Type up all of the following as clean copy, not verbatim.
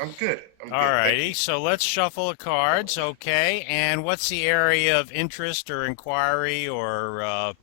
I'm good. I'm All good. Thank righty, you. so let's shuffle the cards, okay? And what's the area of interest or inquiry or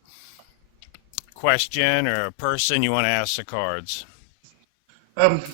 question or person you want to ask the cards?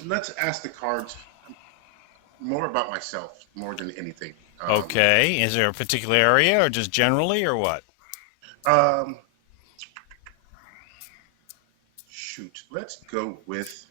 Let's ask the cards more about myself, more than anything. Okay, is there a particular area or just generally or what? Um, Shoot. Let's go with.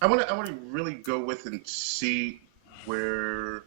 I want to really go with and see where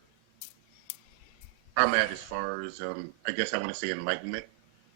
I'm at as far as I guess I want to say enlightenment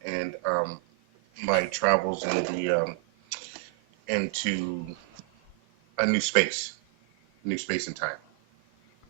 and my travels in the into a new space and time.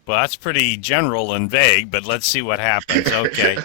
Well, that's pretty general and vague, but let's see what happens. Okay.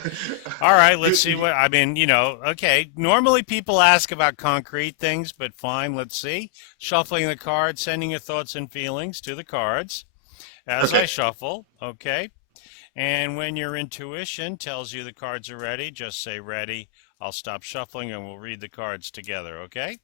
All right, let's see Do- what I mean, okay. Normally people ask about concrete things, but fine, let's see. Shuffling the cards, sending your thoughts and feelings to the cards as I okay. shuffle, okay? And when your intuition tells you the cards are ready, just say ready. I'll stop shuffling and we'll read the cards together, okay?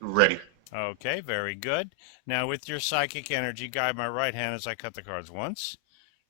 Ready. Okay, very good. Now, with your psychic energy, guide my right hand as I cut the cards once,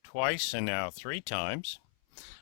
twice, and now three times.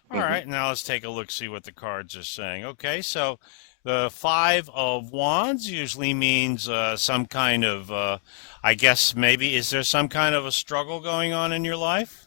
All Hmm. right, now let's take a look, see what the cards are saying. Okay, so the Five of Wands usually means some kind of, I guess maybe, is there some kind of a struggle going on in your life?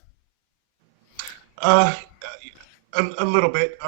Uh, a little bit.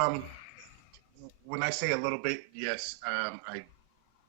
When I say a little bit, yes. I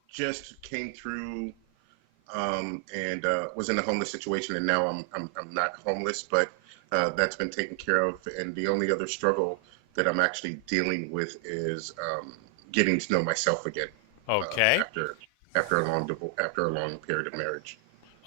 just came through and was in a homeless situation, and now I'm not homeless, but that's been taken care of. And the only other struggle that I'm actually dealing with is getting to know myself again Okay. after after a long period of marriage.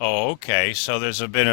Oh, okay. So there's been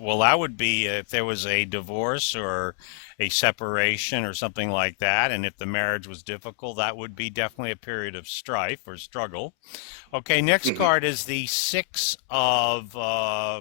well, that would be if there was a divorce or a separation or something like that, and if the marriage was difficult, that would be definitely a period of strife or struggle. Okay, next Hmm. card is the Six of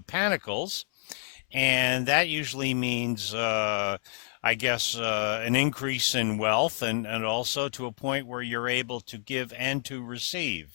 Panicles, and that usually means, I guess, an increase in wealth and also to a point where you're able to give and to receive.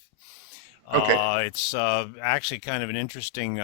Okay. It's actually kind of an interesting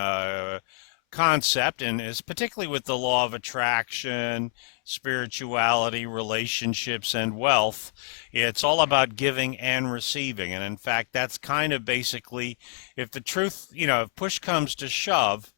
concept, and is particularly with the law of attraction, spirituality, relationships, and wealth. It's all about giving and receiving. And in fact, that's kind of basically, if the truth, if push comes to shove,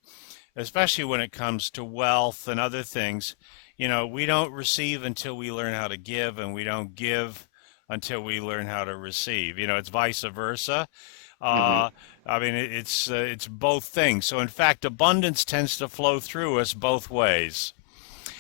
especially when it comes to wealth and other things, we don't receive until we learn how to give, and we don't give until we learn how to receive. It's vice versa. Hmm. Uh, I mean, it's both things. So in fact, abundance tends to flow through us both ways,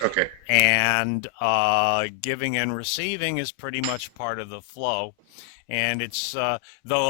Okay. and giving and receiving is pretty much part of the flow. And it's though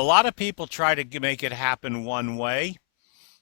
a lot of people try to make it happen one way.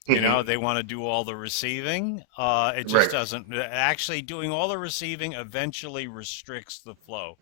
Hmm. They want to do all the receiving. It just Right. doesn't. Actually, doing all the receiving eventually restricts the flow.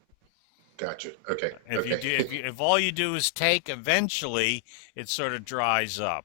Gotcha. Okay. If you Okay. do, if all you do is take, eventually it sort of dries up.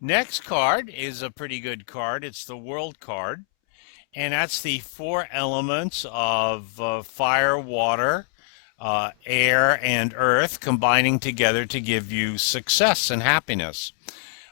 Next card is a pretty good card. It's the World card, and that's the four elements of fire, water, air, and earth combining together to give you success and happiness.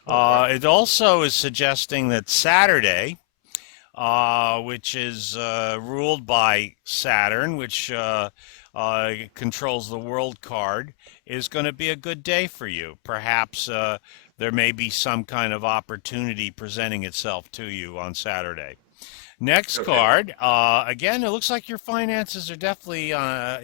Oh wow. It also is suggesting that Saturday, which is ruled by Saturn, which controls the World card, is going to be a good day for you. Perhaps there may be some kind of opportunity presenting itself to you on Saturday. Next Okay. card, again, it looks like your finances are definitely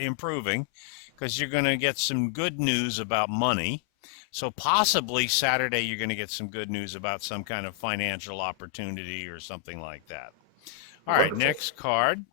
improving because you're going to get some good news about money. So possibly Saturday you're going to get some good news about some kind of financial opportunity or something like that. All right, Wonderful. next card.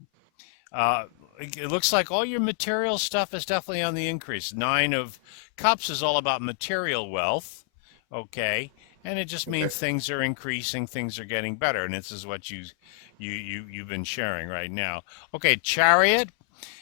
Uh, it looks like all your material stuff is definitely on the increase. Nine of Cups is all about material wealth, okay, and it just Okay. means things are increasing, things are getting better, and this is what you've been sharing right now. Okay, Chariot.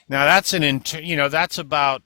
Now that's that's about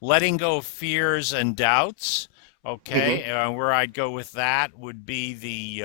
letting go of fears and doubts. Okay, Hmm. where I'd go with that would be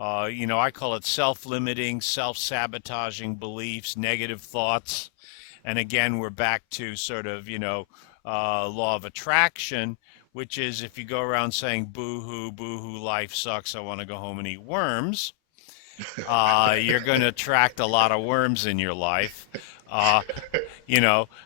I call it self-limiting, self-sabotaging beliefs, negative thoughts. And again, we're back to sort of, law of attraction, which is if you go around saying boo hoo, life sucks, I want to go home and eat worms, you're going to attract a lot of worms in your life. Uh,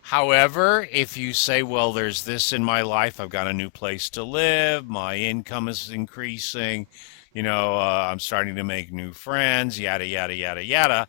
However, if you say, well, there's this in my life, I've got a new place to live, my income is increasing, I'm starting to make new friends, yada, yada, yada, yada,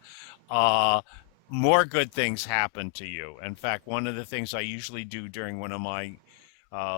uh, more good things happen to you. In fact, one of the things I usually do during one of my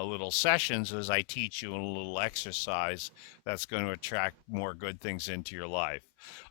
little sessions is I teach you a little exercise that's going to attract more good things into your life.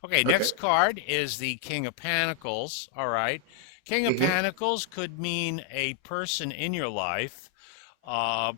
Okay, Okay. next card is the King of Panicles. All right. King of Hmm. Panicles could mean a person in your life,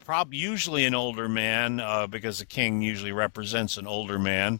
probably usually an older man, because the king usually represents an older man.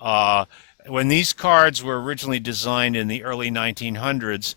Uh, when these cards were originally designed in the early 1900s,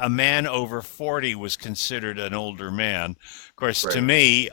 a man over 40 was considered an older man. Of course, to Right. me,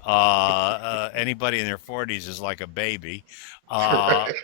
anybody in their 40s is like a baby. Uh, Right.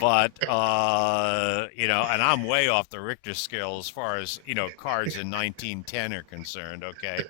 but and I'm way off the Richter scale as far as, cards in 1910 are concerned, okay?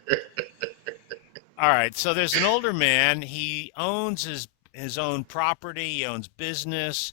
All right, so there's an older man. He owns his own property, he owns business.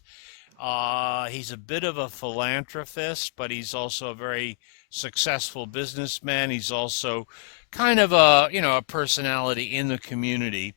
He's a bit of a philanthropist, but he's also a very successful businessman. He's also kind of a personality in the community.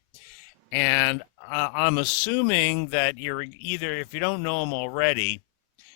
And I'm assuming that you're either, if you don't know him already,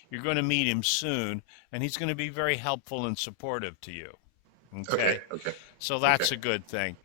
you're going to meet him soon, and he's going to be very helpful and supportive to you. Okay. Okay? Okay. So Okay. that's a good thing.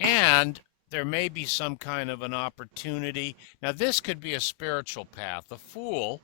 And there may be some kind of an opportunity. Now, this could be a spiritual path. The Fool,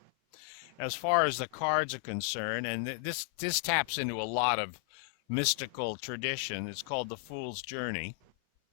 as far as the cards are concerned, and this taps into a lot of mystical tradition. It's called the Fool's Journey,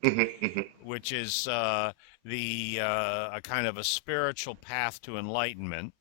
Hmm. Hmm. which is the a kind of a spiritual path to enlightenment.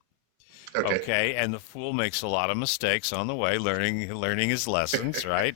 Okay. Okay, and the fool makes a lot of mistakes on the way, learning his lessons, right?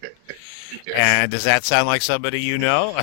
Yes. And does that sound like somebody you know?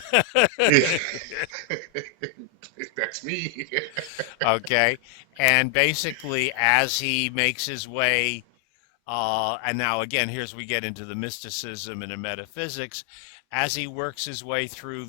That's me. Okay, and basically, as he makes his way, and now again, here's we get into the mysticism and the metaphysics, as he works his way through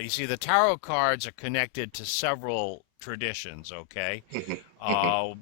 you see, the tarot cards are connected to several traditions. Okay, Hmm. Hmm. uh,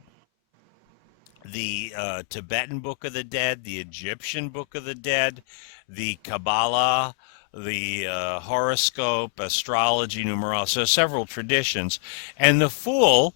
the Tibetan Book of the Dead, the Egyptian Book of the Dead, the Kabbalah, the horoscope, astrology, numerology, so several traditions. And the Fool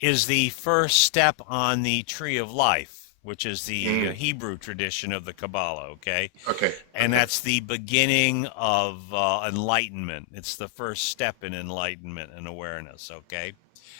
is the first step on the Tree of Life, which is the Mm. Hebrew tradition of the Kabbalah, okay? Okay. And Okay. that's the beginning of enlightenment. It's the first step in enlightenment and awareness, okay?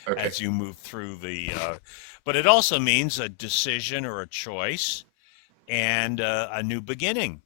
Okay. As you move through but it also means a decision or a choice and a new beginning.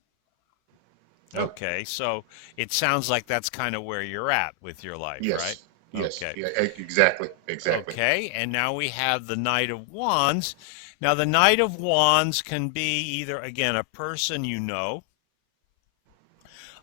Oh, Okay, so it sounds like that's kind of where you're at with your life, right? yes. Yes. Okay. Yeah. Exactly. Exactly. Okay, and now we have the Knight of Wands. Now, the Knight of Wands can be either, again, a person you know,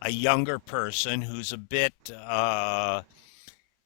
a younger person who's a bit,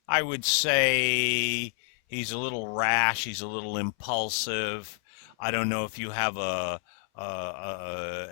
I would say he's a little rash, he's a little impulsive. I don't know if you have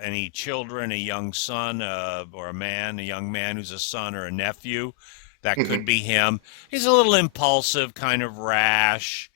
any children, a young son, or a young man who's a son or a nephew. That could Hmm. be him. He's a little impulsive, kind of rash,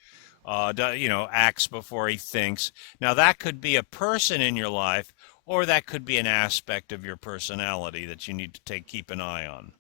acts before he thinks. Now, that could be a person in your life, or that could be an aspect of your personality that you need to keep an eye on.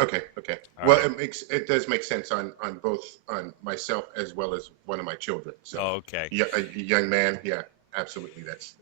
Okay. Okay. All Well, right. it does make sense on both on myself as well as one of my children. So, Okay. yeah, a young man. Yeah. Absolutely. That's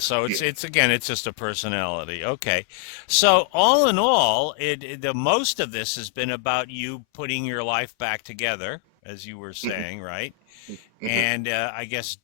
So yeah. it's again, it's just a personality. Okay. So all in all, the most of this has been about you putting your life back together, as you were Hmm. saying, right? Hmm. And I guess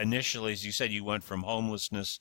initially, as you said, you went from homelessness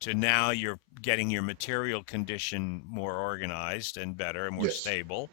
to now you're getting your material condition more organized and better and more Yes. stable.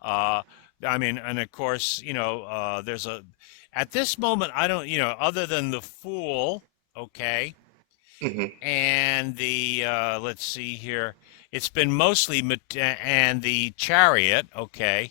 Uh, I mean, and of course, at this moment, I don't, other than the Fool, okay, Hmm. and let's see here, it's been mostly, and the Chariot, okay.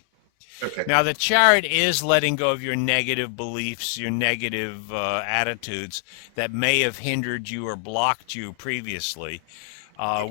Okay. Now, the Chariot is letting go of your negative beliefs, your negative attitudes that may have hindered you or blocked you previously.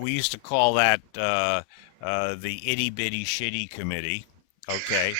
We used to call that the itty bitty shitty committee. Okay.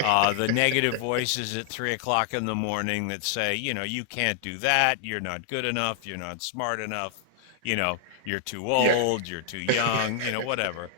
The negative voices at 3 o'clock in the morning that say, you can't do that. You're not good enough. You're not smart enough. You're too Yeah. old. You're too young. Whatever.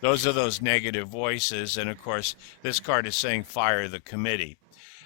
Those are those negative voices. And of course, this card is saying fire the committee.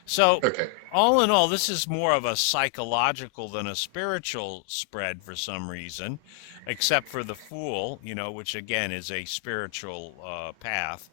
So, Okay. all in all, this is more of a psychological than a spiritual spread for some reason, except for the Fool, which again is a spiritual path.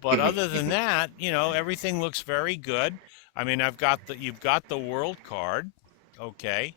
But Hmm. other than Hmm. that, everything looks very good. I mean, you've got the World card, okay,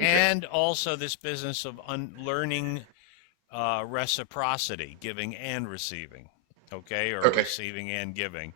Okay. and also this business of learning reciprocity, giving and receiving, okay, or Okay. receiving and giving.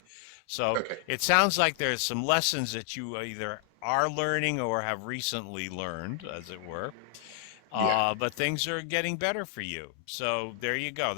So Okay. it sounds like there's some lessons that you either are learning or have recently learned, as it were. Yeah. But things are getting better for you. So there you go.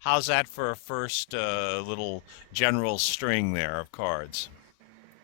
How's that for a first little general string there of cards?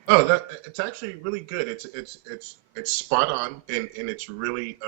Oh, that it's actually really good. It's spot on, and it's really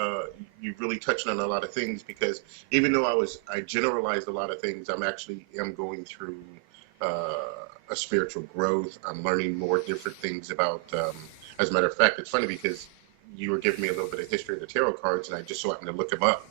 you really touched on a lot of things because even though I generalized a lot of things, I'm actually am going through a spiritual growth. I'm learning more different things about. As a matter of fact, it's funny because you were giving me a little bit of history of the tarot cards, and I just so happened to look them up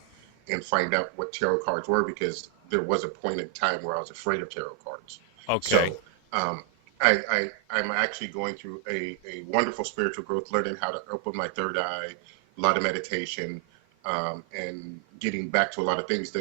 and find out what tarot cards were because there was a point in time where I was afraid of tarot cards. Okay. So um, I'm actually going through a wonderful spiritual growth, learning how to open my third eye, a lot of meditation, and getting back to a lot of things.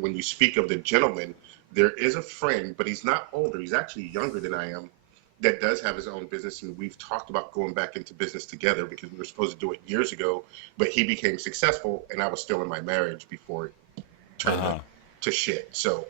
When you speak of the gentleman, there is a friend, but he's not older. He's actually younger than I am, that does have his own business, and we've talked about going back into business together because we were supposed to do it years ago, but he became successful, and I was still in my marriage before it turned Uh-huh. to shit. So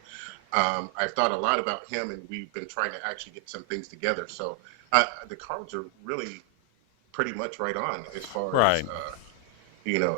I've thought a lot about him, and we've been trying to actually get some things together. So the cards are really pretty much right on as far as Right.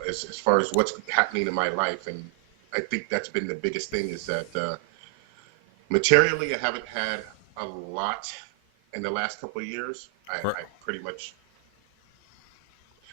as far as what's happening in my life, and I think that's been the biggest thing is that materially I haven't had a lot in the last couple of years. I pretty much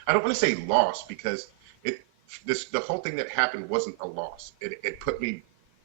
I don't want to say lost because it the whole thing that happened wasn't a loss. It put me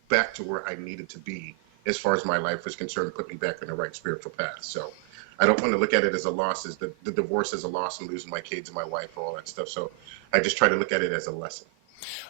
back to where I needed to be as far as my life was concerned, put me back on the right spiritual path. So I don't want to look at it as a loss, as the divorce as a loss and losing my kids and my wife, all that stuff. So I just try to look at it as a lesson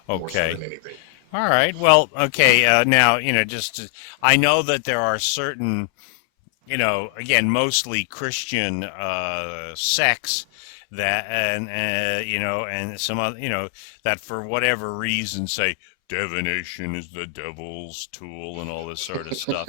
more so Okay. than anything. All right. Well, okay. Now, I know that there are certain, again, mostly Christian sects that, and some other, that for whatever reason say divination is the devil's tool and all this sort of stuff.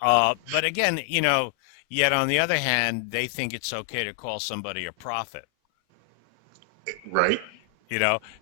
But again, yet on the other hand, they think it's okay to call somebody a prophet. Right?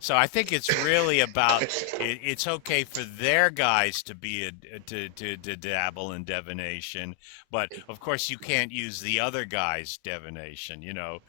So I think it's really about it's okay for their guys to be to dabble in divination, but of course you can't use the other guy's divination. You know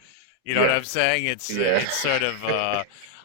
what Yeah. I'm saying? Yeah. It's sort of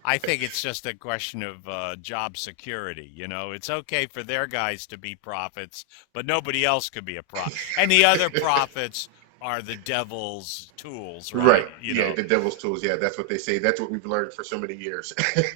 I think it's just a question of job security. It's okay for their guys to be prophets, but nobody else could be a prophet, and the other prophets are the devil's tools, Right. right? Yeah, the devil's tools. Yeah, that's what they say. That's what we've learned for so many years.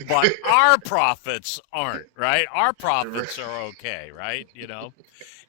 But our profits aren't, right? Our profits are okay, right?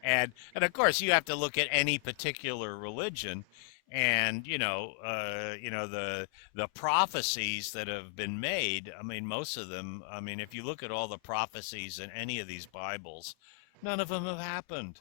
And of course you have to look at any particular religion, and the prophecies that have been made. I mean, most of them. I mean, if you look at all the prophecies in any of these Bibles, none of them have happened.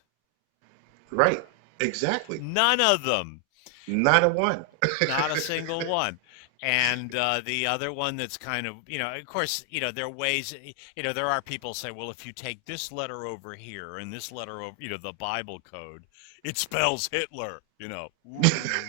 Right. Exactly. None of them. Not a one. Not a single one. And the other one that's kind of, of course, there are ways, there are people say, well, if you take this letter over here and this letter over, the Bible code, it spells Hitler, ooh,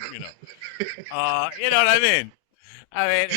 you know what I mean? I mean,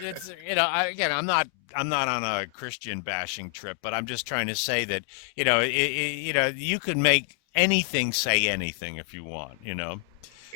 it's, again, I'm not on a Christian bashing trip, but I'm just trying to say that, you can make anything say anything if you want.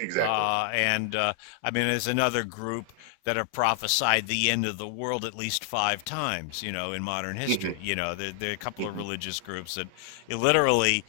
Exactly. And I mean, there's another group that have prophesied the end of the world at least 5 times, in modern Hmm. history. There are a couple of Hmm. religious groups that literally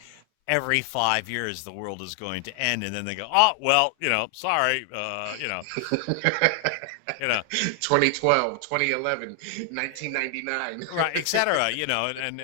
every 5 years the world is going to end, and then they go, oh well, sorry, 2012, 2011, 1999. right, etc. And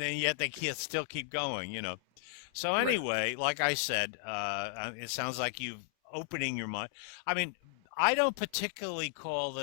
then yet they still keep going. So Right. anyway, like I said, it sounds like you've opening your mind. I mean, I don't particularly call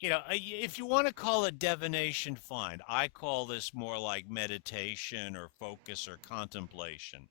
if you want to call it divination, fine. I call this more like meditation or focus or contemplation.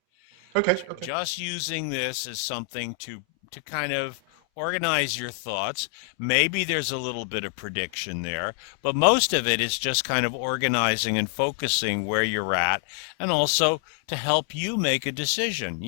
Okay. Okay. Just using this as something to kind of organize your thoughts. Maybe there's a little bit of prediction there, but most of it is just kind of organizing and focusing where you're at, and also to help you make a decision.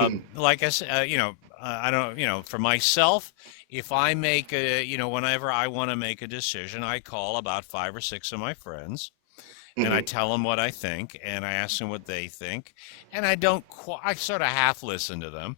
Mhm. Like I said, I don't, for myself, if I make whenever I want to make a decision, I call about 5 or 6 of my friends and I Mhm. tell them what I think, and I ask them what they think, and I don't. I sort of half listen to them.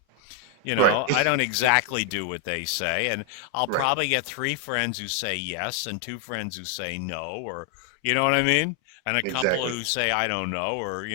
Right. I don't exactly do what they say, and I'll Right. probably get 3 friends who say yes, and 2 friends who say no, or you know what I mean, and a couple Exactly. who say I don't know, or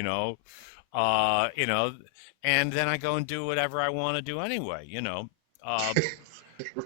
uh, you know, and then I go and do whatever I want to do anyway. Uh,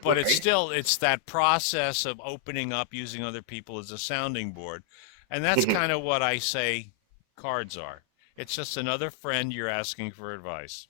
but Right. it's that process of opening up, using other people as a sounding board. And that's Mhm. kind of what I say cards are. It's just another friend you're asking for advice.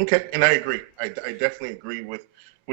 Okay, and I agree. I definitely agree with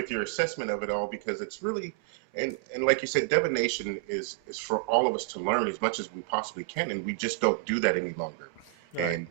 your assessment of it all because it's really and like you said, divination is for all of us to learn as much as we possibly can, and we just don't do that any longer. Right. And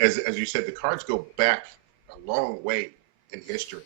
as you said, the cards go back a long way in history,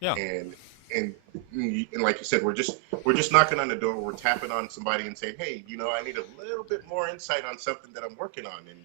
Yeah. and and and like you said, we're just knocking on the door, we're tapping on somebody and saying, hey, I need a little bit more insight on something that I'm working on, and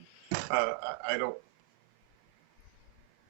I don't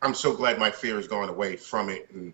I'm so glad my fear has gone away from it, and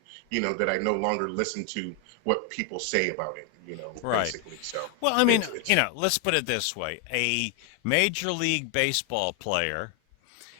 that I no longer listen to what people say about it. Right. Basically. So Well, I mean, it's let's put it this way. A Major League Baseball player,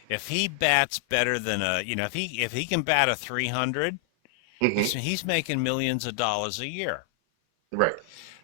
if he bats better than if he can bat a 300, hmm he's making millions of dollars a year. right,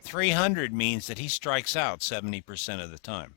300 means that he strikes out 70% of the time.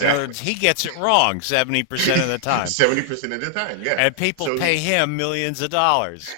In other exactly. words, he gets it wrong 70% of the time. 70% of the time, yeah. And people So pay him millions of dollars.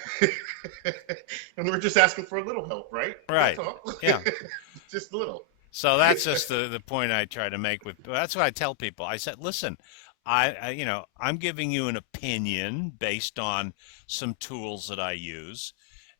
and we're just asking for a little help, right? That's Right. all. Yeah. Just a little. So that's just the point I try to make with that's what I tell people. I said, listen, I'm giving you an opinion based on some tools that I use.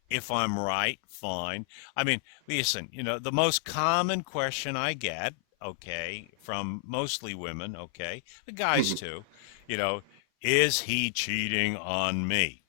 If I'm right, fine. I mean, listen, the most common question I get, okay, from mostly women, okay, the guys hmm too, you know, is he cheating on me?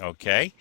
Okay.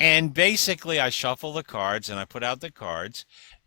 And basically, I shuffle the cards and I put out the cards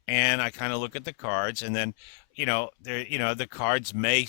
and I kind of look at the cards and then, the cards may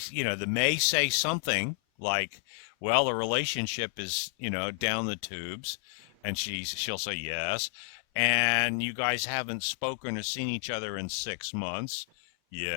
say something like, well, the relationship is, down the tubes. And she'll say yes. And you guys haven't spoken or seen each other in 6 months.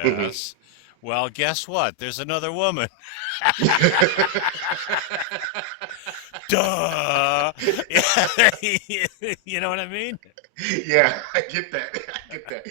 hmm Yes. Well, guess what? There's another woman. Duh. Yeah. You know what I mean? Yeah, I get that. I get that.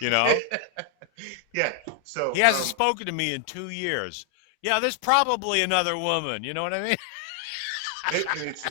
You know? Yeah. So, He hasn't spoken to me in 2 years. Yeah, there's probably another woman. You know what I mean? and it's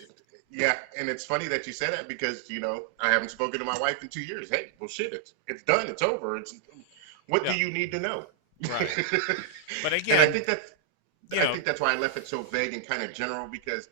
yeah, and it's funny that you say that because I haven't spoken to my wife in 2 years. Hey, well, shit, it's done. It's over. It's what do Yeah, you need to know? right. But And I again, think that's you I know, think that's why I left it so vague and kind of general because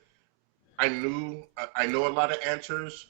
I know a lot of answers,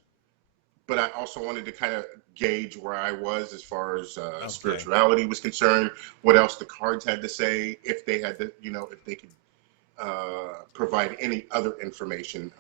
but I also wanted to kind of gauge where I was as far as okay. spirituality was concerned. What else the cards had to say, if they had to, if they could provide any other information.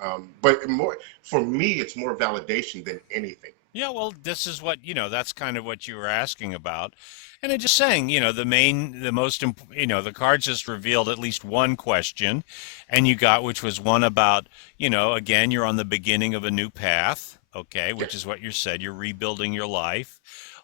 But more for me, it's more validation than anything. Yeah, well, this is what, that's kind of what you were asking about. And I'm just saying, the most, the cards just revealed at least one question, and which was one about, again, you're on the beginning of a new path, okay, which Yes. is what you said, you're rebuilding your life.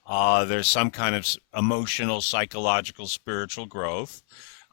There's some kind of emotional, psychological, spiritual growth.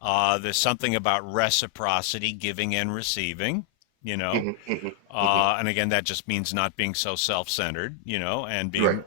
There's something about reciprocity, giving and receiving, you know. hmm hmm hmm And again, that just means not being so self-centered, and Right.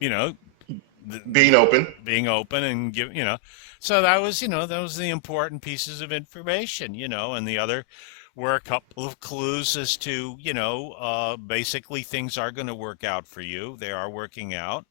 you know, Being open. being open and So that was the important pieces of information, and the other were a couple of clues as to, basically things are going to work out for you. They are working out.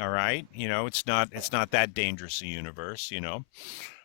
All right. It's not that dangerous a universe.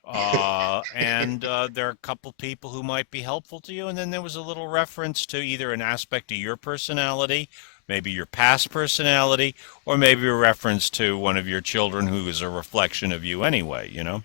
And there are a couple people who might be helpful to you. And then there was a little reference to either an aspect of your personality, maybe your past personality, or maybe a reference to one of your children who is a reflection of you anyway, you know?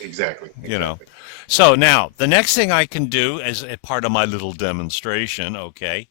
Exactly, You know. exactly. So now the next thing I can do as a part of my little demonstration, okay,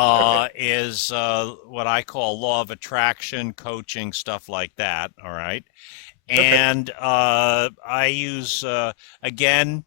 Okay, is what I call law of attraction, coaching, stuff like that. All right. okay, And I use, again,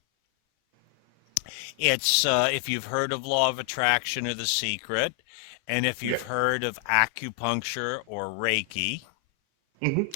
it's if you've heard of law of attraction or the secret, and if yeah. you've heard of acupuncture or Reiki,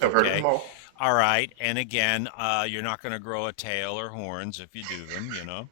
I've heard of them okay. all. All right. And again, you're not going to grow a tail or horns if you do them, you know.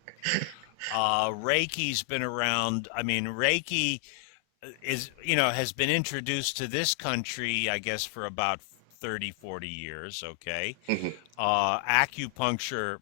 Reiki's been around. I mean, Reiki is, has been introduced to this country, I guess, for about 30, 40 years. Okay. Hmm. Acupuncture,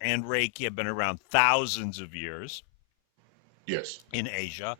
and Reiki have been around thousands of years Yes. in Asia.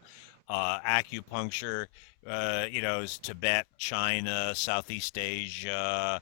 Acupuncture, is Tibet, China, Southeast Asia,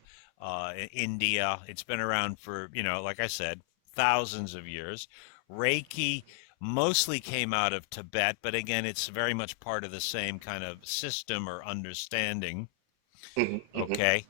India. It's been around for, like I said, thousands of years. Reiki mostly came out of Tibet, but again, it's very much part of the same kind of system or understanding. Hmm. Okay.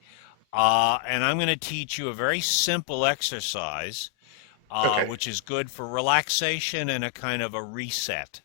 And I'm going to teach you a very simple exercise, Okay, which is good for relaxation and a kind of a reset,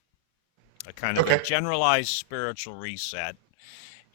a kind of a okay, generalized spiritual reset.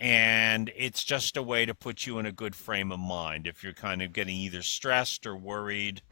And it's just a way to put you in a good frame of mind if you're kind of getting either stressed or worried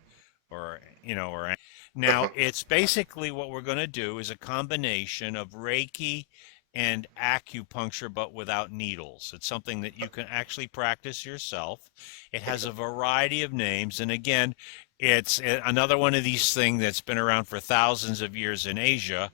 or now uh-huh. it's basically what we're going to do is a combination of Reiki and acupuncture, but without needles. It's something that you can actually practice yourself. It has Okay. a variety of names, and again, it's another one of these things that's been around for thousands of years in Asia,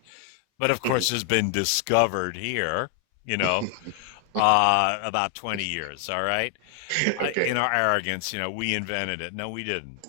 but of Hmm. course has been discovered here, you know, about 20 years. All right. Okay, In our arrogance, we invented it. No, we didn't.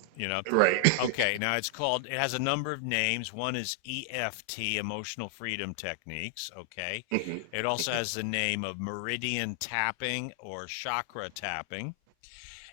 right. Okay, now it has a number of names. One is EFT, Emotional Freedom Techniques. Okay. Hmm. It also has the name of meridian tapping or chakra tapping.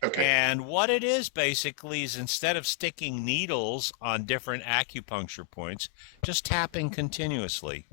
Okay. And what it is basically is instead of sticking needles on different acupuncture points, just tapping continuously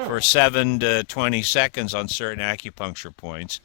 for Oh, 7 to 20 seconds on certain acupuncture points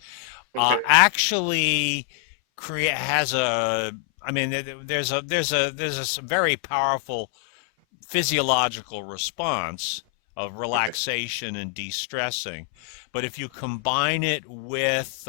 okay. actually create has a I mean there's a very powerful physiological response of Okay. relaxation and de-stressing, but if you combine it with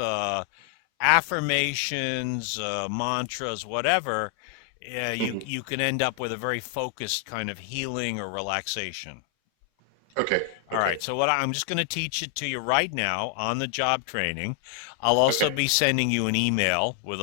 affirmations, mantras, whatever, you Hmm. you can end up with a very focused kind of healing or relaxation. Okay. All Okay. right, so I'm just going to teach it to you right now on the job training. I'll also Okay. be sending you an email with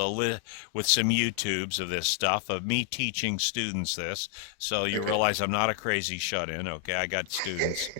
with some YouTubes of this stuff of me teaching students this, so you Okay. realize I'm not a crazy shut-in. Okay, I got students.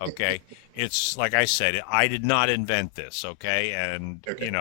Okay, it's like I said, I did not invent this. Okay, and Okay.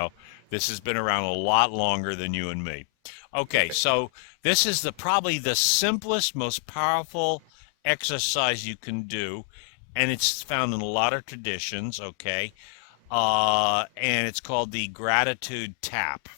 this has been around a lot longer than you and me. Okay, Okay. so this is the probably the simplest, most powerful exercise you can do, and it's found in a lot of traditions. Okay, and it's called the gratitude tap.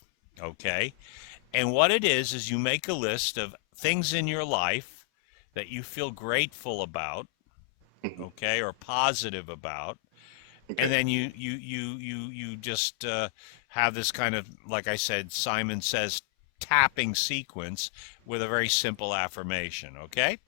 Okay, and what it is you make a list of things in your life that you feel grateful about, Hmm. okay, or positive about, and Okay. then you just have this kind of, like I said, Simon Says tapping sequence with a very simple affirmation. Okay.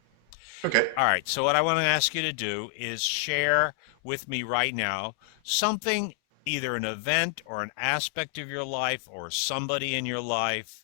Okay. All right. So what I want to ask you to do is share with me right now something, either an event or an aspect of your life or somebody in your life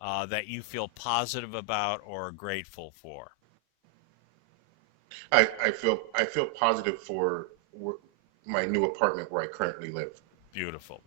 that you feel positive about or grateful for. I feel positive for my new apartment where I currently live. Beautiful.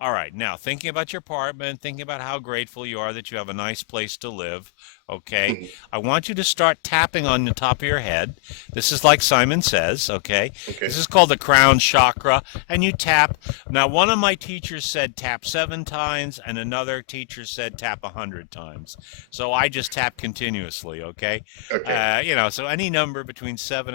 All right. Now, thinking about your apartment, thinking about how grateful you are that you have a nice place to live, Okay, Mhm. I want you to start tapping on the top of your head. This is like Simon Says, okay? This Okay. is called the crown chakra, and you tap. Now, one of my teachers said tap 7 times, and another teacher said tap 100 times. So I just tap continuously, okay? Okay. So any number between 7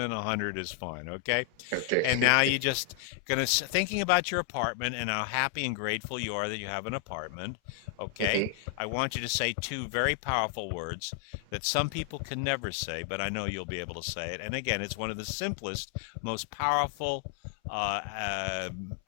and 100 is fine, okay? Okay. And now you just gonna thinking about your apartment and how happy and grateful you are that you have an apartment, okay? Hmm. I want you to say two very powerful words that some people can never say, but I know you'll be able to say it. And again, it's one of the simplest, most powerful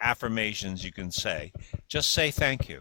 affirmations you can say. Just say thank you.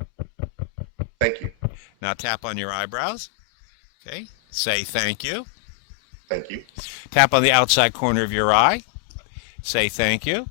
Thank you. Now tap on your eyebrows. Okay. Say thank you. Thank you. Tap on the outside corner of your eye. Say thank you.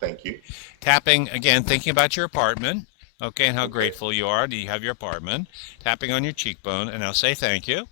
Thank you. Tapping again, thinking about your apartment. Okay, and how Okay. grateful you are. Do you have your apartment? Tapping on your cheekbone, and now say thank you.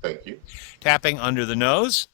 Thank you. Tapping under the nose,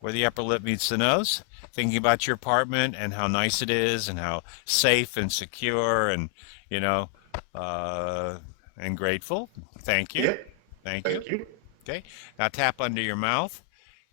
where the upper lip meets the nose. Thinking about your apartment and how nice it is, and how safe and secure, and you know, uh, and grateful. Thank you. Yep. Thank you. Thank you. Okay. Now tap under your mouth.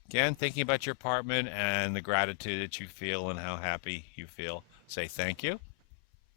Again, thinking about your apartment and the gratitude that you feel and how happy you feel. Say thank you.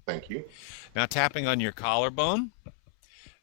Thank you. Now tapping on your collarbone.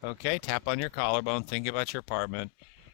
Okay, tap on your collarbone, think about your apartment,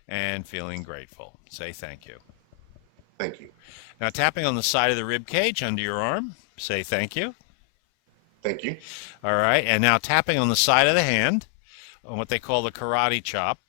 and feeling grateful. Say thank you. Thank you. Now tapping on the side of the rib cage under your arm. Say thank you. Thank you. All right, and now tapping on the side of the hand on what they call the karate chop.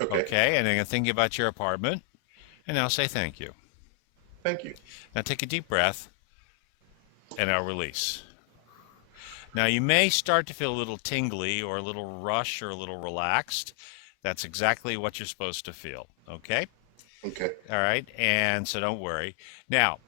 Okay. Okay, and then thinking about your apartment, and now say thank you. Thank you. Now take a deep breath, and now release. Now you may start to feel a little tingly or a little rush or a little relaxed. That's exactly what you're supposed to feel. Okay? Okay. All right. And so don't worry. Now,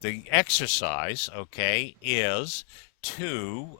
the exercise, okay, is to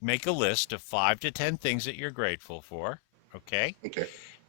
make a list of 5 to 10 things that you're grateful for. Okay? Okay.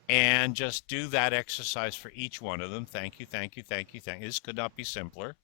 And just do that exercise for each one of them. Thank you, thank you, thank you, thank you. This could not be simpler.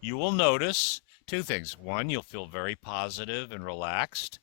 You will notice two things. One, you'll feel very positive and relaxed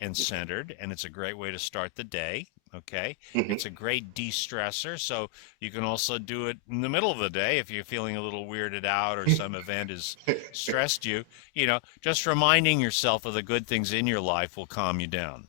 and Okay. centered, and it's a great way to start the day. Okay. Hmm. It's a great de stressor. So you can also do it in the middle of the day if you're feeling a little weirded out or some event has stressed you. Just reminding yourself of the good things in your life will calm you down.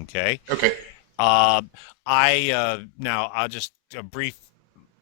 Okay. Okay. Uh, now I'll just a brief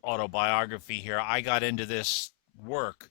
autobiography here. I got into this work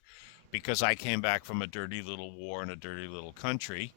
because I came back from a dirty little war in a dirty little country,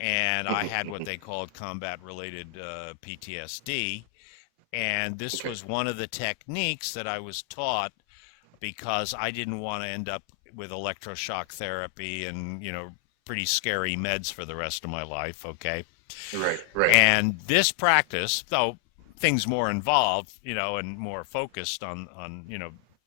and I Hmm. had what Hmm. they called combat related PTSD. And this Okay. was one of the techniques that I was taught because I didn't want to end up with electroshock therapy and, pretty scary meds for the rest of my life. Okay. Right. Right. And this practice, though things more involved, and more focused on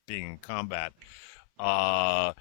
being in combat, uh,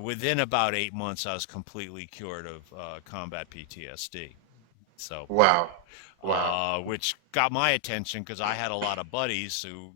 within about 8 months, I was completely cured of combat PTSD. So, Wow. Wow. which got my attention because I had a lot of buddies who,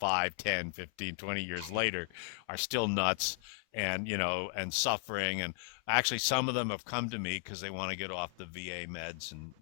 5, 10, 15, 20 years later are still nuts and, and suffering. And actually, some of them have come to me because they want to get off the VA meds and,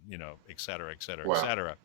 et cetera, et cetera, et Wow. cetera.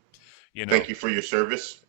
You know, Thank you for your service,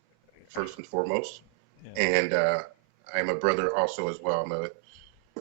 first and foremost. yeah. And I am a brother also as well.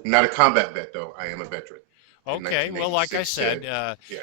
Not a combat vet though. I am a veteran. In Okay, well, like I 1986. said,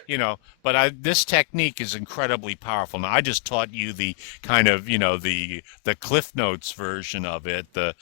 Yeah. but this technique is incredibly powerful. Now, I just taught you the kind of, the Cliff Notes version of it, the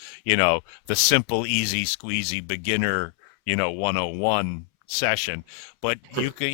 simple, easy, squeezy beginner, 101 session. But you can,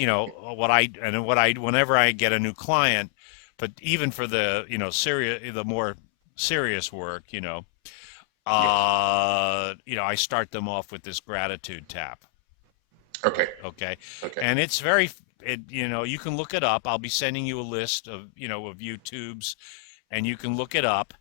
whenever I get a new client, but even for the, the more serious work, Yes. I start them off with this gratitude tap. Okay. Okay. Okay. And you can look it up. I'll be sending you a list of YouTubes and you can look it up.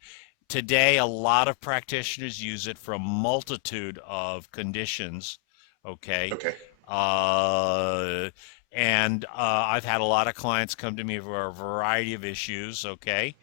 Today, a lot of practitioners use it for a multitude of conditions. Okay. Okay. Uh, and I've had a lot of clients come to me for a variety of issues. Okay.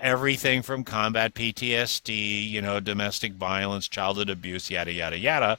Everything from combat PTSD, domestic violence, childhood abuse, yada, yada, yada,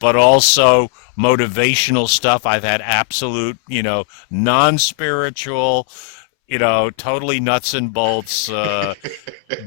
but also motivational stuff. I've had absolute, non spiritual, totally nuts and bolts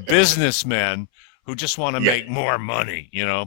businessmen who just want to Yeah. make more money, Yeah.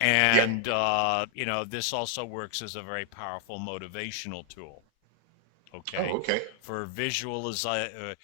and this also works as a very powerful motivational tool. Oh, Okay, okay. for visualizing,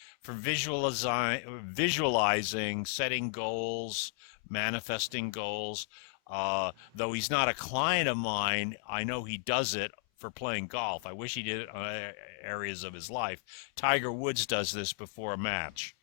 setting goals, manifesting goals. Though he's not a client of mine, I know he does it for playing golf. I wish he did it on areas of his life. Tiger Woods does this before a match,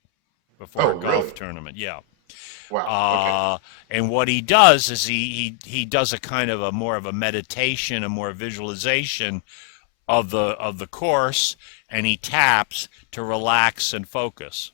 before a Oh, really? golf tournament. Yeah. Wow. Okay. Uh, and what he does is he does a kind of a more of a meditation, a more visualization of the course, and he taps to relax and focus.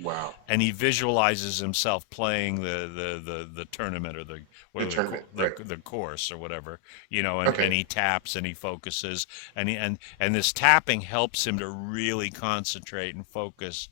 Wow. And he visualizes himself playing the tournament or the The what tournament, right? the course or whatever, and Okay. he taps and he focuses, and this tapping helps him to really concentrate and focus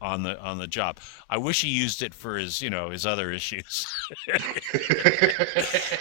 on the job. I wish he used it for his other issues.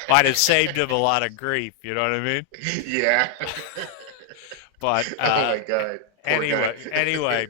Might have saved him a lot of grief, you know what I mean? Yeah. But Oh my God. Poor guy. anyway,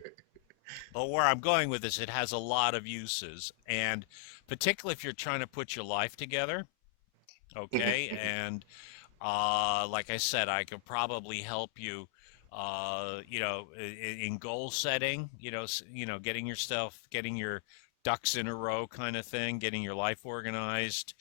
but where I'm going with this, it has a lot of uses, and particularly if you're trying to put your life together, Mhm, okay? mhm. And like I said, I could probably help you, in goal setting, getting your ducks in a row kind of thing, getting your life organized,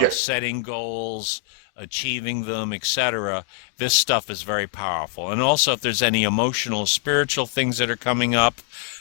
Yes. setting goals, achieving them, etc. This stuff is very powerful. And also, if there's any emotional, spiritual things that are coming up,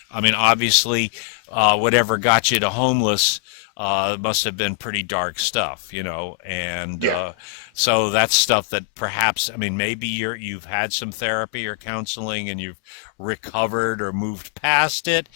I mean, obviously, whatever got you to homeless must have been pretty dark stuff, and Yeah. so that's stuff that perhaps, I mean, maybe you've had some therapy or counseling and you've recovered or moved past it,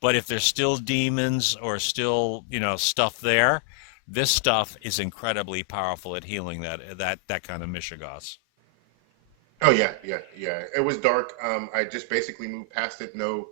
but if there's still demons or still, stuff there, this stuff is incredibly powerful at healing that kind of mishigas. Oh yeah. Yeah. Yeah. It was dark. I just basically moved past it. No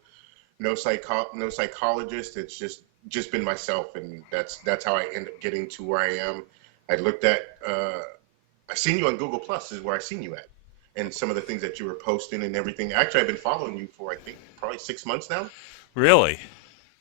psychologist. It's just been myself, and that's how I end up getting to where I am. I looked at. I seen you on Google Plus is where I seen you at, and some of the things that you were posting and everything. Actually, I've been following you for I think probably 6 months now. Really?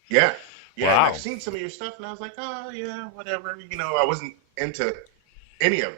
Yeah, yeah, and I've Wow. seen some of your stuff, and I was like, oh yeah, whatever. I wasn't into any of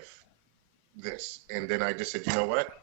this, and then I just said, you know what?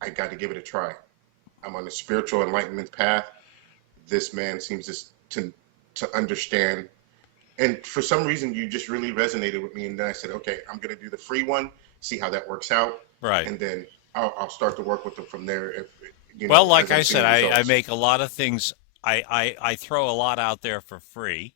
I got to give it a try. I'm on a spiritual enlightenment path. This man seems to understand, and for some reason, you just really resonated with me. And then I said, okay, I'm gonna do the free one, see how that works out, Right. and then I'll start to work with them from there. If Well, like as I'm I said, seeing I results. make a lot of things. I throw a lot out there for free.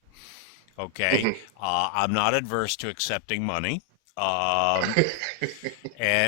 Okay. Hmm. I'm not adverse to accepting money. Um,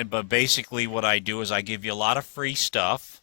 but basically what I do is I give you a lot of free stuff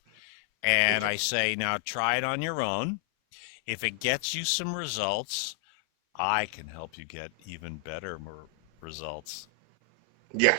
and Okay. I say, now try it on your own. If it gets you some results, I can help you get even better results. Yeah,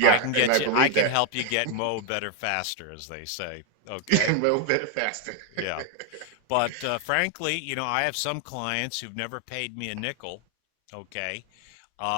I yeah, can and get I you, I believe can that. help you get mo better faster, as they say. Okay. A little bit faster. Yeah. But frankly, I have some clients who've never paid me a nickel. Okay.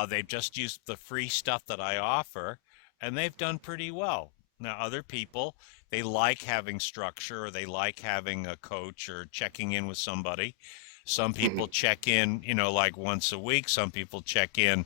They've just used the free stuff that I offer, and they've done pretty well. Now, other people, they like having structure, or they like having a coach or checking in with somebody. Some people Hmm. check in, like once a week. Some people check in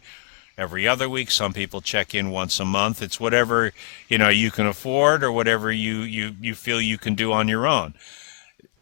every other week. Some people check in once a month. It's whatever, you can afford or whatever you feel you can do on your own.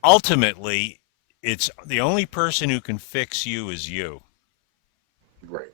Ultimately, it's the only person who can fix you is you. Right,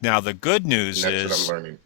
Now, and that's what I'm learning.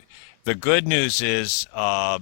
the good news is, all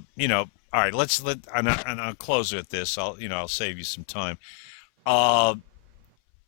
right, and I'll close with this. I'll save you some time. Uh,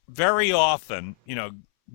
Very often,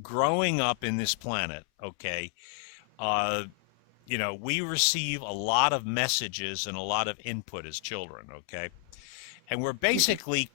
growing up in this planet, okay, uh, we receive a lot of messages and a lot of input as children, okay, and we're Hmm. basically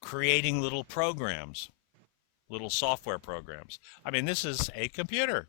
creating little programs, little software programs. I mean, this is a computer.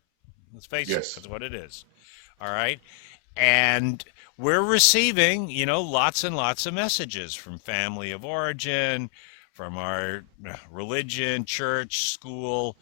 Let's face it, Yes. that's what it is. All right. And we're receiving, lots and lots of messages from family of origin, from our religion, church, school,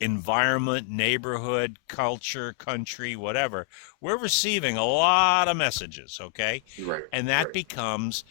environment, neighborhood, culture, country, whatever. We're receiving a lot of messages, okay? Right. And that Right. becomes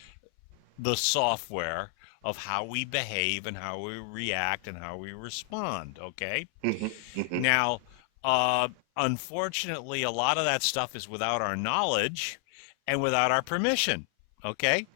the software of how we behave and how we react and how we respond. Okay. Hmm. Hmm. Now, uh, unfortunately, a lot of that stuff is without our knowledge and without our permission. Okay.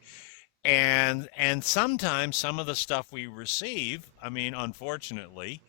And sometimes some of the stuff we receive, I mean, unfortunately,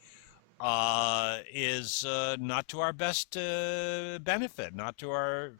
is not to our best benefit, not to our,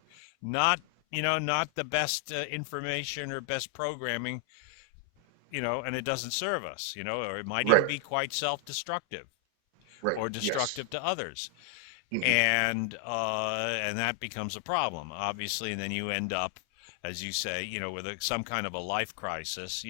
not, not the best information or best programming, and it doesn't serve us, or it might even Right. be quite self-destructive Right. or Yes. destructive to others. Hmm. And that becomes a problem, obviously, and then you end up, as you say, with some kind of a life crisis,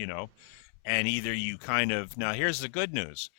and either you kind of, now here's the good news: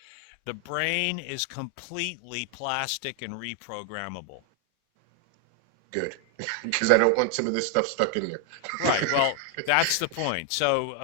the brain is completely plastic and reprogrammable. Good. Because I don't want some of this stuff stuck in there. Right. Well, that's the point. So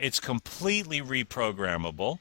it's completely reprogrammable.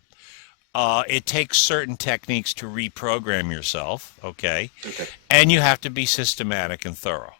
It takes certain techniques to reprogram yourself, okay? Okay. And you have to be systematic and thorough.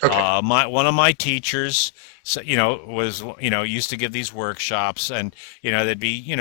Okay. My one of my teachers, was used to give these workshops, and they'd be,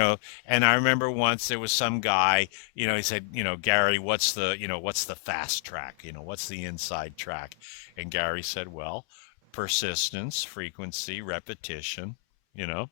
and I remember once there was some guy, he said, Gary, what's the fast track, what's the inside track, and Gary said, well, persistence, frequency, repetition, you know,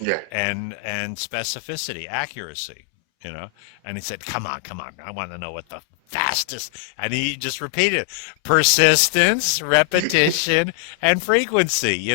Yeah. and specificity, accuracy, you know. And he said, come on, I want to know what the fastest. And he just repeated persistence, repetition, and frequency,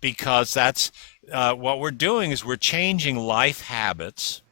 because that's what we're doing is we're changing life habits.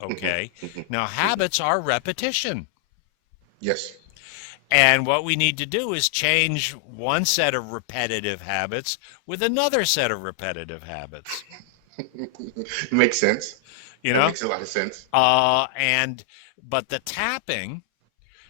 Hmm. Okay. Hmm. Now, Hmm. habits are repetition. Yes. And what we need to do is change one set of repetitive habits with another set of repetitive habits, Makes sense. you That know? makes a lot of sense. And but the tapping,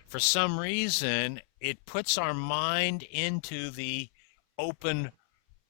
for some reason, it puts our mind into the open,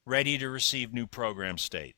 ready to receive new program state.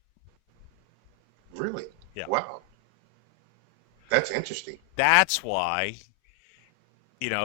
Really? Yeah. Wow. That's interesting. That's why,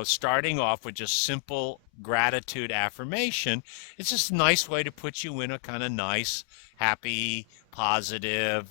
starting off with just simple gratitude affirmation, it's just a nice way to put you in a kind of nice, happy, positive,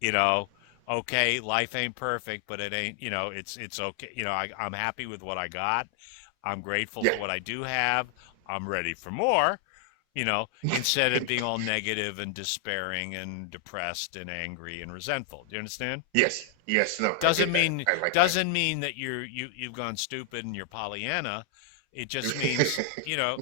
you know, okay, life ain't perfect, but it ain't, it's okay. I'm happy with what I got. I'm grateful Yeah. for what I do have. I'm ready for more, instead of being all negative and despairing and depressed and angry and resentful. Do you understand? Yes. Yes. No, I Doesn't get that. mean I like that. doesn't mean that you've gone stupid and you're Pollyanna. It just means, you're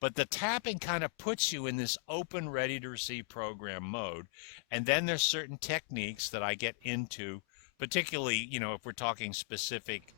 but the tapping kind of puts you in this open, ready to receive program mode. And then there's certain techniques that I get into, particularly, if we're talking specific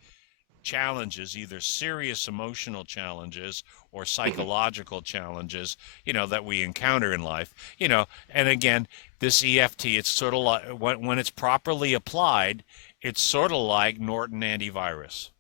challenges, either serious emotional challenges or Hmm. psychological challenges, that we encounter in life, and again, this EFT, it's sort of like when it's properly applied, it's sort of like Norton antivirus.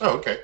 Oh, okay.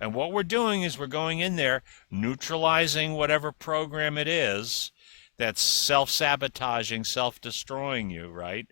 And what we're doing is we're going in there, neutralizing whatever program it is that's self sabotaging, self destroying you, right?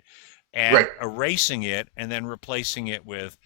Right. And erasing it and then replacing it with,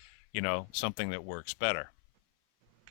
something that works better.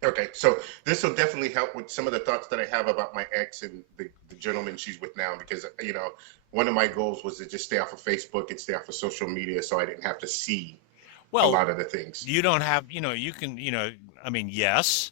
Okay. So this will definitely help with some of the thoughts that I have about my ex and the gentleman she's with now, because, one of my goals was to just stay off of Facebook and stay off of social media so I didn't have to see a Well, lot of the things. you don't have, you can, I mean, yes.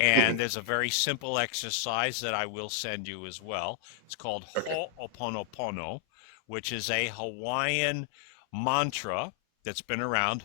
Hmm. And there's a very simple exercise that I will send you as well. It's called Okay. Ho'oponopono, which is a Hawaiian mantra that's been around.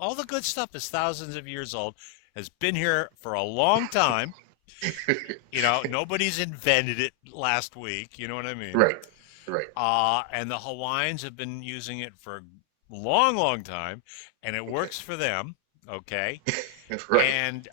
All the good stuff is thousands of years old, has been here for a long time. Nobody's invented it last week. You know what I mean? Right. Right. And the Hawaiians have been using it for a long, long time, and it Okay. works for them. Okay. Right. And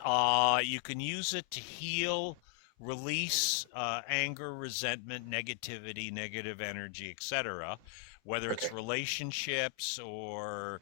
you can use it to heal, release anger, resentment, negativity, negative energy, etc. Whether Okay. it's relationships or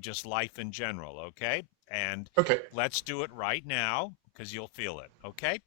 just life in general. Okay, and Okay. let's do it right now because you'll feel it. Okay,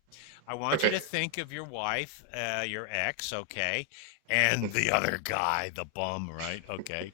I want you Okay. to think of your wife, your ex. Okay, and the other guy, the bum. Right. Okay,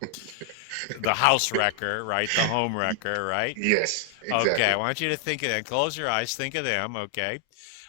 the house wrecker. Right, the home wrecker. Right. Yes, Okay, I exactly. want you to think of them. Close your eyes, think of them, okay?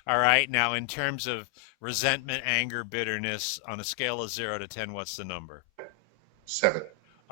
All right. Now, in terms of resentment, anger, bitterness, on a scale of 0 to 10, what's the number? 7.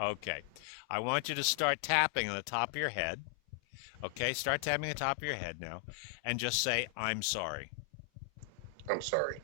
Okay. I want you to start tapping on the top of your head. Okay. Start tapping the top of your head now and just say, I'm sorry. I'm sorry.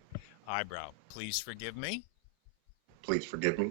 Eyebrow. Please forgive me. Please forgive me.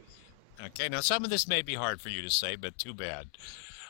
Okay. Now, some of this may be hard for you to say, but too bad.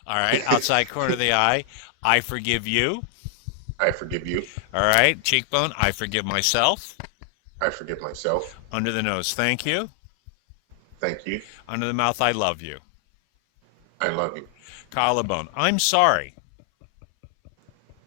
All right. Outside corner of the eye. I forgive you. I forgive you. All right. Cheekbone. I forgive myself. I forgive myself. Under the nose. Thank you. Thank you. Under the mouth. I love you. I love you. Collarbone. I'm sorry.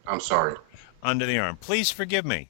I'm sorry. Under the arm. Please forgive me.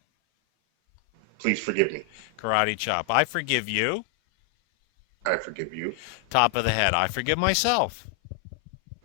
Please forgive me. Karate chop. I forgive you. I forgive you. Top of the head. I forgive myself.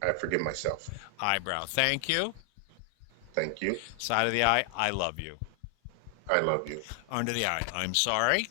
I forgive myself. Eyebrow. Thank you. Thank you. Side of the eye. I love you. I love you. Under the eye. I'm sorry.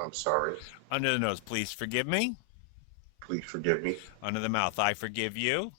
I'm sorry. Under the nose. Please forgive me. Please forgive me. Under the mouth. I forgive you.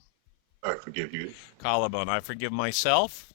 I forgive you. Collarbone. I forgive myself.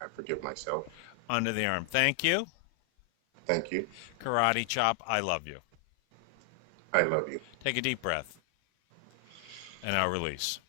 I forgive myself. Under the arm. Thank you. Thank you. Karate chop. I love you. I love you. Take a deep breath. And now release.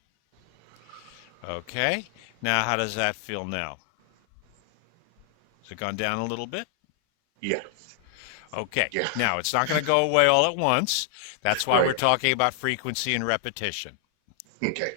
Okay. Now, how does that feel now? Has it gone down a little bit? Yeah. Okay. Yeah. Now, it's not going to go away all at once. That's why Right. we're talking about frequency and repetition. Okay.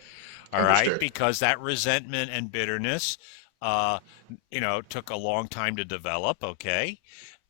All right. Understood. Because that resentment and bitterness, took a long time to develop. Okay.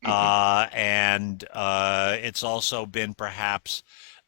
And it's also been perhaps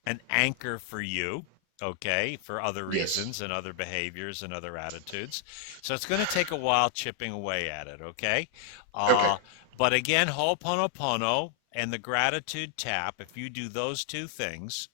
an anchor for you, okay, for other Yes. reasons and other behaviors and other attitudes. So it's going to take a while chipping away at it, okay? Okay. But again, Ho'oponopono and the gratitude tap, if you do those two things,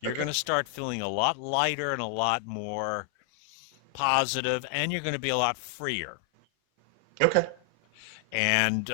you're Okay. going to start feeling a lot lighter and a lot more positive, and you're going to be a lot freer. Okay. And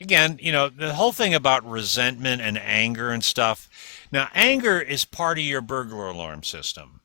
again, the whole thing about resentment and anger and stuff. Now, anger is part of your burglar alarm system.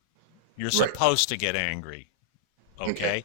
You're Right. supposed to get angry. Okay? Okay.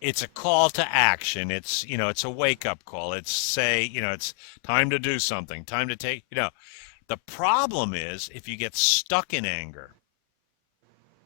It's a call to action. It's a wake up call. It's time to do something, time to the problem is if you get stuck in anger.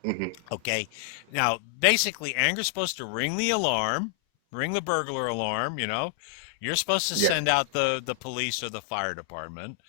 Mm-hmm. Okay. Now, basically, anger's supposed to ring the burglar alarm. You're supposed to Yeah. send out the police or the fire department,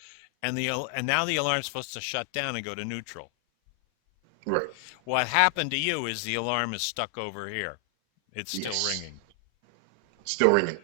and now the alarm's supposed to shut down and go to neutral. Right. What happened to you is the alarm is stuck over here. It's still Yes. ringing. Still ringing.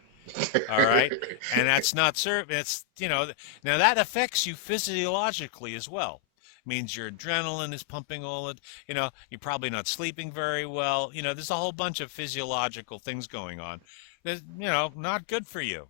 All right. And that's not serving. Now that affects you physiologically as well. It means your adrenaline is pumping you're probably not sleeping very well. There's a whole bunch of physiological things going on. That's, not good for you.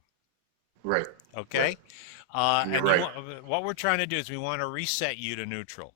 Right. Okay. You're And right. what we're trying to do is we want to reset you to neutral.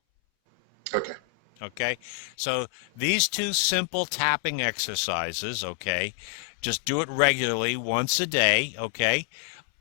Okay. Okay. So these two simple tapping exercises, okay, just do it regularly once a day, okay?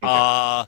Okay.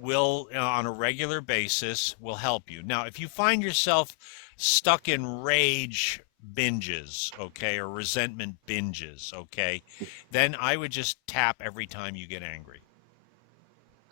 Will on a regular basis will help you. Now, if you find yourself stuck in rage binges, okay, or resentment binges, okay, then I would just tap every time you get angry.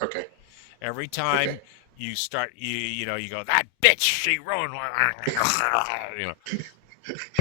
Okay. Every time Okay. you start, you go, that bitch, she ruined my,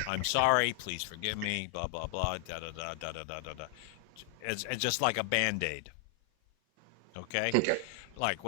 I'm sorry, please forgive me, blah, blah, blah, da, da, da, da, da, da, da, da. It's just like a Band-Aid. Okay? Okay. Like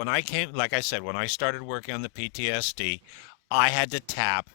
I said, when I started working on the PTSD, I had to tap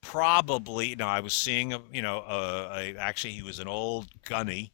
probably, I was seeing, actually he was an old gunny.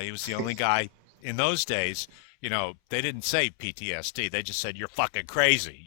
He was the only guy in those days, they didn't say PTSD. They just said, you're fucking crazy,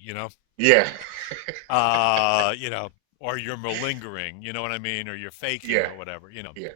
Yeah. or you're malingering, you know what I mean? Or you're faking Yeah. or whatever, Yeah.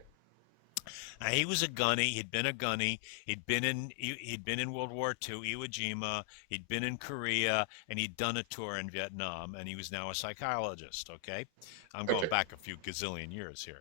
He was a gunny. He'd been a gunny. He'd been in World War II, Iwo Jima. He'd been in Korea, and he'd done a tour in Vietnam. And he was now a psychologist. Okay, I'm going Okay. back a few gazillion years here.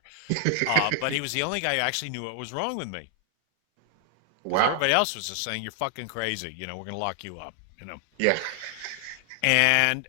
But he was the only guy who actually knew what was wrong with me. Because Wow. everybody else was just saying you're fucking crazy. We're gonna lock you up. Yeah. And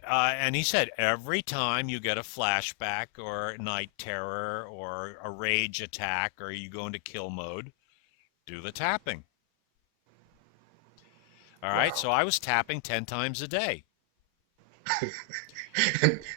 he said every time you get a flashback or night terror or a rage attack or you go into kill mode, do the tapping. All right. Wow. So I was tapping 10 times a day.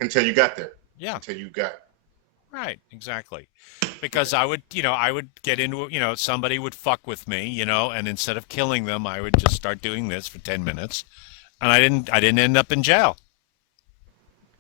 Until you got there. Yeah. Until you got. Right. Exactly. Because Okay. I would get into, somebody would fuck with me, and instead of killing them, I would just start doing this for 10 minutes. And I didn't end up in jail.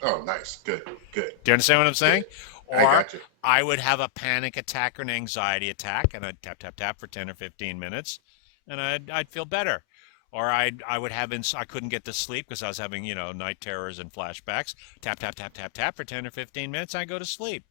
Oh, nice. Good. Good. Do you understand what I'm Good. saying? I Or got you. I would have a panic attack or an anxiety attack, and I'd tap tap tap for 10 or 15 minutes, and I'd feel better. Or I would have I couldn't get to sleep because I was having night terrors and flashbacks. Tap tap tap tap tap for 10 or 15 minutes, I go to sleep.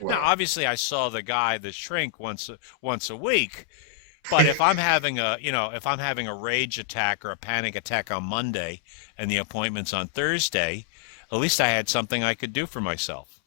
Now, Wow. obviously, I saw the shrink once a week, but if I'm having if I'm having a rage attack or a panic attack on Monday and the appointment's on Thursday, at least I had something I could do for myself.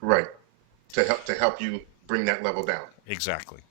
Right. To help you bring that level down. Exactly.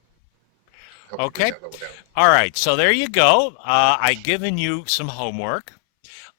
Help you bring Okay. that level down. All right. So there you go. I've given you some homework.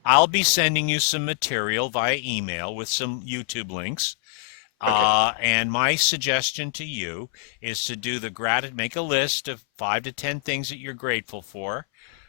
I'll be sending you some material via email with some YouTube links. Okay. And my suggestion to you is to do make a list of 5 to 10 things that you're grateful for,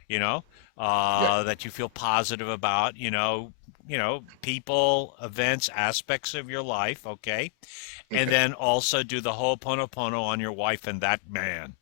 you know, Yeah. that you feel positive about, people, events, aspects of your life, okay? And Okay. then also do the Ho'oponopono on your wife and that man.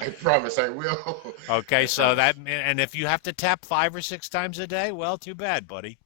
I promise I will. Okay, I so promise. and if you have to tap 5 or 6 times a day, well, too bad, buddy.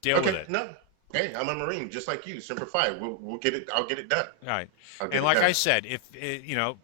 Deal with Okay. it. No. Hey, I'm a Marine, just like you. Semper Fi. We'll get it. I'll get it done. All right. I'll get And it like done. I said, if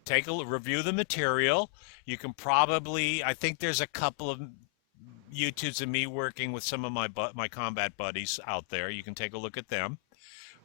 take review the material. You can probably I think there's a couple of YouTubes of me working with some of my combat buddies out there. You can take a look at them.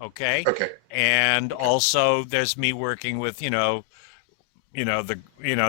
Okay? Okay. And Okay. also there's me working with, the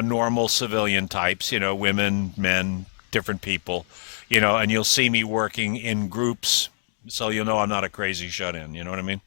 normal civilian types, women, men, different people, and you'll see me working in groups so you'll know I'm not a crazy shut-in, you know what I mean?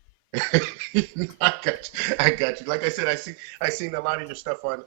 I got you. I got you. Like I said, I seen a lot of your stuff on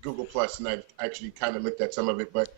Google Plus, and I've actually kind of looked at some of it, but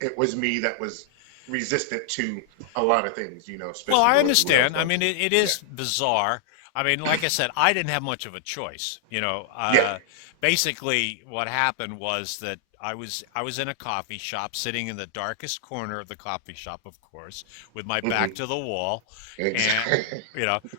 it was me that was resistant to a lot of things, Well, especially I going through what I was understand. I going mean, through. it Yeah. is bizarre. I mean, like I said, I didn't have much of a choice. Yeah. Basically, what happened was that I was in a coffee shop, sitting in the darkest corner of the coffee shop, of course, with my back Hmm. to the wall, and Exactly.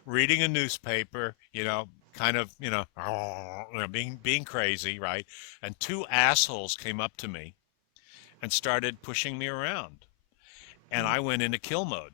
reading a newspaper. Kind of, being crazy, right? And two assholes came up to me and started pushing me around, and I went into kill mode.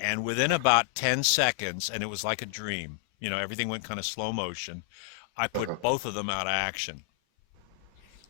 And within about 10 seconds, and it was like a dream, everything went kind of slow motion. I Uh-huh. put both of them out of action.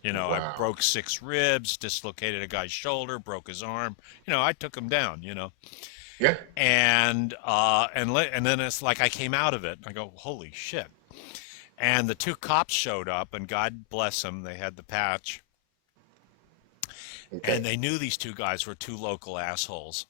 I Wow. broke 6 ribs, dislocated a guy's shoulder, broke his arm. I took him down, Yeah. And then it's like I came out of it. I go, holy shit. And the two cops showed up, and God bless them, they had the patch, Okay. and they knew these two guys were two local assholes.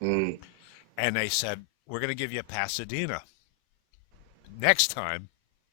Mm. And they said, we're going to give you a Pasadena. Next time,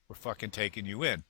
we're fucking taking you in.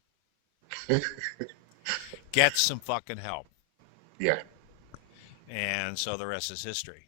Get some fucking help. Yeah. And so the rest is history.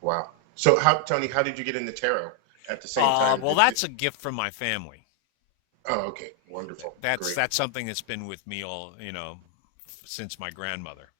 Wow. So, Tony, how did you get into tarot at the same time? Well, that's a gift from my family. Oh, okay. Wonderful. Great. That's something that's been with me all, since my grandmother.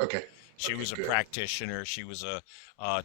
Okay. She Okay. was a Good. practitioner. She was a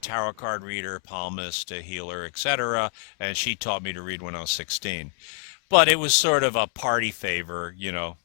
tarot card reader, palmist, a healer, etc. And she taught me to read when I was 16. But it was sort of a party favor. Yeah.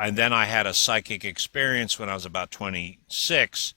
And then I had a psychic experience when I was about 26.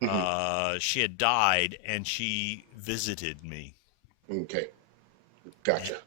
Hmm. She had died, and she visited me. Okay. Gotcha.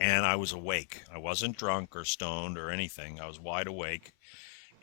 And I was awake. I wasn't drunk or stoned or anything. I was wide awake.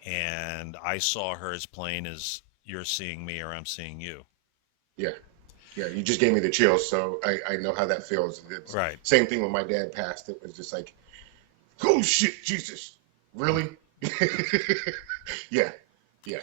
And I saw her as plain as you're seeing me or I'm seeing you. Yeah. Yeah. You just gave me the chills, so I know how that feels. It's Right. same thing when my dad passed. It was just like, oh shit, Jesus, really? Yeah. Yeah.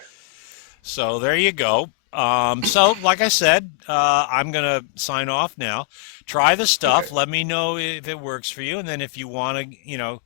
So there you go. So like I said, I'm gonna sign off now. Try the Okay. stuff. Let me know if it works for you, and then if you want to,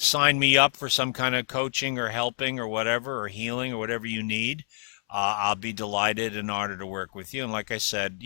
sign me up for some kind of coaching or helping or whatever or healing or whatever you need, I'll be delighted and honored to work with you. And like I said,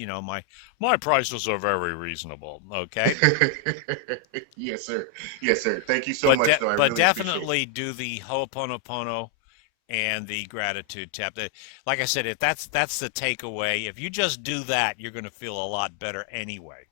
my prices are very reasonable. Okay. Yes, sir. Yes, sir. Thank you so But much, though. I but really appreciate it. definitely do the Ho'oponopono and the gratitude tap. Like I said, if that's the takeaway. If you just do that, you're going to feel a lot better anyway.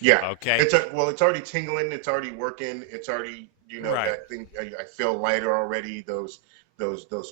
Yeah, Okay. well, it's already tingling. It's already working. It's already, Right. that thing. I feel lighter already. Those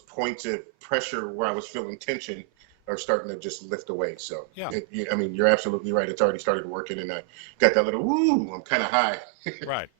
points of pressure where I was feeling tension are starting to just lift away. So, Yeah. I mean, you're absolutely right. It's already started working, and I got that little woo. I'm kind of high. Right.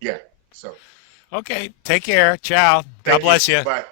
Yeah. So, Okay. Take care. Ciao. God thank you. bless you. Bye.